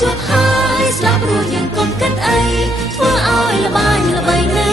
ជួបហើយស្លាប់រួចយើងកុំគិតអីធ្វើឲ្យល្បាញល្បីនៃ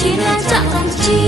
ជាណាចក្រកម្ពុជា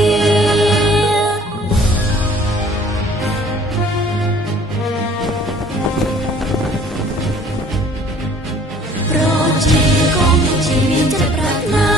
ប្រជាកុំជាមានចិត្តប្រាថ្នា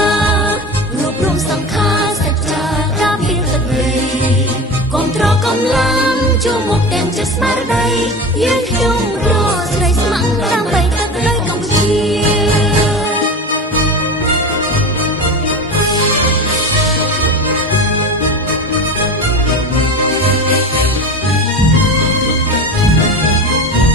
រួបរวมសង្ខារសច្ចាការពារទឹកដីកុំត្រកម្លាំងជួមុខទាំងចិត្តស្មារតីយើងខ្ញុំរកស្រីស្ម័គ្រដើម្បីទឹកដីកម្ពុជា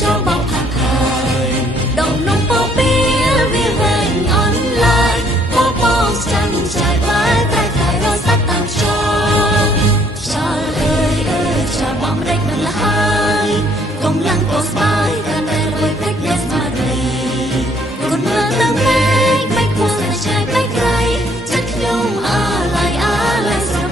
Show